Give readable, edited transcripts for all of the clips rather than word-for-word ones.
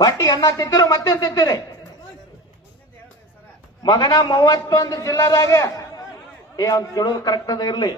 ಬಟ್ಟಿ ಅನ್ನ ತಿಂತಿರು ಮತ್ತೆ ತಿಂತೀರಿ ಮಗನ 31 ಜಿಲ್ಲಾದಾಗ ಅವ್ನು ಕೇಳೋದು ಕರೆಕ್ಟ್ ಅದ ಇರ್ಲಿ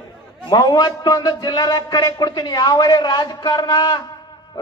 31 ಜಿಲ್ಲಾದಾಗ ಕರೆ ಕೊಡ್ತೀನಿ. ಯಾವರೇ ರಾಜಕಾರಣ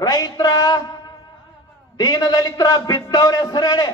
ರೈತರ ದೀನದಲಿತರ ಬಿದ್ದವ್ರ ಹೆಸರೇಳಿ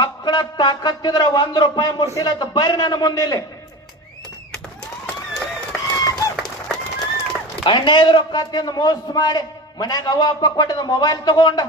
ಮಕ್ಕಳ ತಾಕತ್ತಿದ್ರ ₹1 ಮುಟ್ಟಿಲ್ಲ ಬರ್ರಿ ನನ್ನ ಮುಂದಿಲ್ಲಿ. 15 ರೊಕ್ಕ ತಿಂದು ಮೋಸ ಮಾಡಿ ಮನ್ಯಾಗ ಅವ್ವ ಅಪ್ಪ ಕೊಟ್ಟಿದ ಮೊಬೈಲ್ ತಗೊಂಡ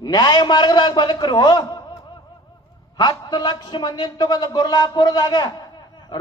ನ್ಯಾಯ ಮಾರ್ಗದಾಗ ಬದುಕ್ರು. 10 ಲಕ್ಷ ಮಂದಿನ ತಗೊಂಡು ಗುರ್ಲಾಪುರದಾಗ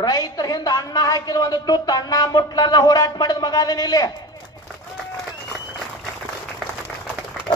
ರೈತರ ಹಿಂದ ಅನ್ನ ಹಾಕಿದ ಒಂದು ತುತ್ತು ಅನ್ನ ಮುಟ್ಲಾರ್ದ ಹೋರಾಟ ಮಾಡಿದ ಮಗ ಅದೀನಿ ಇಲ್ಲಿ.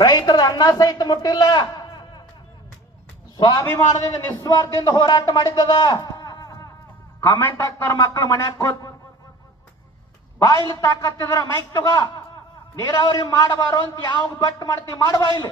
ರೈತರದ ಅನ್ನ ಸಹಿತ ಮುಟ್ಟಿಲ್ಲ. ಸ್ವಾಭಿಮಾನದಿಂದ ನಿಸ್ವಾರ್ಥದಿಂದ ಹೋರಾಟ ಮಾಡಿದ್ದದ. ಕಾಮೆಂಟ್ ಹಾಕ್ತಾರ ಮಕ್ಕಳು ಮನ್ಯಾಗ ಕೂತ್ ಬಾಯಿಲಿ ತಾಕತ್ತಿದ್ರ ಮೈಕ್ ತಗೋ ನೀರಾವರಿ ಮಾಡಬಾರೋ ಅಂತ ಯಾವಾಗ ಬಟ್ ಮಾಡ್ತೀವಿ ಮಾಡುವ ಇಲ್ಲಿ.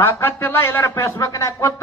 ತಾಕತ್ತಿಲ್ಲ ಎಲ್ಲಾರ ಫೇಸ್ಬುಕ್ನಾಗ ಕೂತ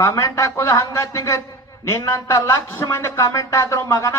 ಕಾಮೆಂಟ್ ಹಾಕೋದು ಹಂಗ ತಿಂಗ ನಿನ್ನಂತ ಲಕ್ಷ ಮಂದಿ ಕಾಮೆಂಟ್ ಆದ್ರು ಮಗನ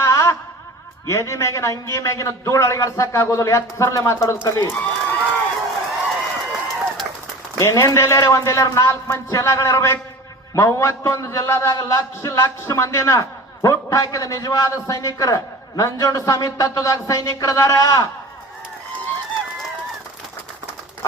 ಎದಿ ಮ್ಯಾಗಿನ ಅಂಗಿ ಮ್ಯಾಗಿನ ಧೂಳು ಅಳಿಗಳ್ಸಕ್ ಆಗೋದಿಲ್ಲ. ಎತ್ತರಲೆ ಮಾತಾಡೋದು ಕಲಿ. ನೀನಿಂದೆಲ್ಲರೆ ಒಂದೆಲ್ಲರ 4 ಮಂದಿ ಚೀಲಗಳಿರ್ಬೇಕು. 31 ಜಿಲ್ಲಾದಾಗ ಲಕ್ಷ ಮಂದಿನ ಹುಟ್ಟು ಹಾಕಿದ ನಿಜವಾದ ಸೈನಿಕರ ನಂಜುಂಡ ಸ್ವಾಮಿ ತತ್ವದಾಗ ಸೈನಿಕರದಾರ.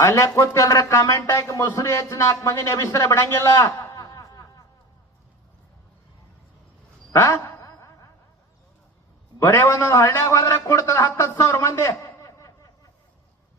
ಅಲ್ಲೇ ಕೂತಿಲ್ರ ಕಾಮೆಂಟ್ ಹಾಕಿ ಮುಸುರಿ ಹೆಚ್ಚು 4 ಮಂದಿ ನೆಬಿಸ್ರೆ ಬಿಡಂಗಿಲ್ಲ. ಬರೇ ಒಂದೊಂದು ಹಳ್ಳಿಯಾಗ ಹೋದ್ರೆ ಕೊಡ್ತದ 10,000 ಮಂದಿ.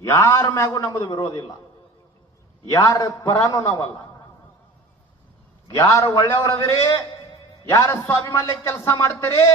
ಯಾರ ಮ್ಯಾಗೂ ನಮ್ಮದು ವಿರೋಧಿಲ್ಲ, ಯಾರ ಪರಾನು ನಾವಲ್ಲ. ಯಾರು ಒಳ್ಳೆಯವರದಿರಿ, ಯಾರ ಸ್ವಾಭಿಮಾನ್ಯ ಕೆಲಸ ಮಾಡ್ತೀರಿ,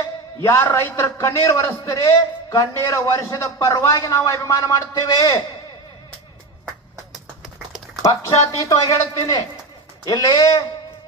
ಯಾರ ರೈತರ ಕಣ್ಣೀರು ಒರೆಸ್ತೀರಿ, ಕಣ್ಣೀರು ವರ್ಷದ ಪರವಾಗಿ ನಾವು ಅಭಿಮಾನ ಮಾಡ್ತೀವಿ. ಪಕ್ಷಾತೀತವಾಗಿ ಹೇಳ್ತೀನಿ. ಇಲ್ಲಿ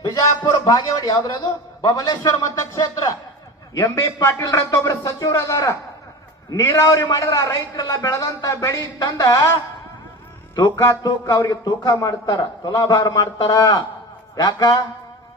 ಬಿಜಾಪುರ ಭಾಗ್ಯವಾಡಿ ಯಾವ್ದ್ರದು ಬಬಲೇಶ್ವರ ಮತಕ್ಷೇತ್ರ MB ಪಾಟೀಲ್ ಅಂತ ಒಬ್ರು ಸಚಿವರು ಅದಾರ. ನೀರಾವರಿ ಮಾಡಿದ್ರ ರೈತರೆಲ್ಲ ಬೆಳೆದಂತ ಬೆಳಿ ತಂದ ತೂಕ ಅವ್ರಿಗೆ ತೂಕ ಮಾಡ್ತಾರ, ತುಲಾಭಾರ ಮಾಡ್ತಾರ. ಯಾಕ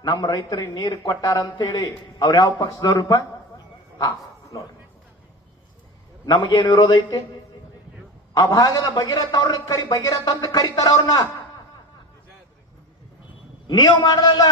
ನಮ್ಮ ರೈತರಿಗೆ ನೀರು ಕೊಟ್ಟಾರ ಅಂತ ಹೇಳಿ. ಅವ್ರ ಯಾವ ಪಕ್ಷದವ್ರಪ್ಪ? ನೋಡ್ರಿ, ನಮಗೇನು ವಿರೋಧ ಐತಿ? ಆ ಭಾಗದ ಭಗೀರಥ ಅವ್ರನ್ನ ಭಗೀರಥ ಅಂತ ಕರೀತಾರ ಅವ್ರನ್ನ. ನೀವು ಮಾಡಲ್ಲ,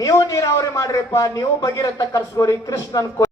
ನೀವು ನೀರಾವರಿ ಮಾಡ್ರಿಪ್ಪ, ನೀವು ಭಗೀರಥ ಕರ್ಸ್ಕೋರಿ, ಕೃಷ್ಣನ್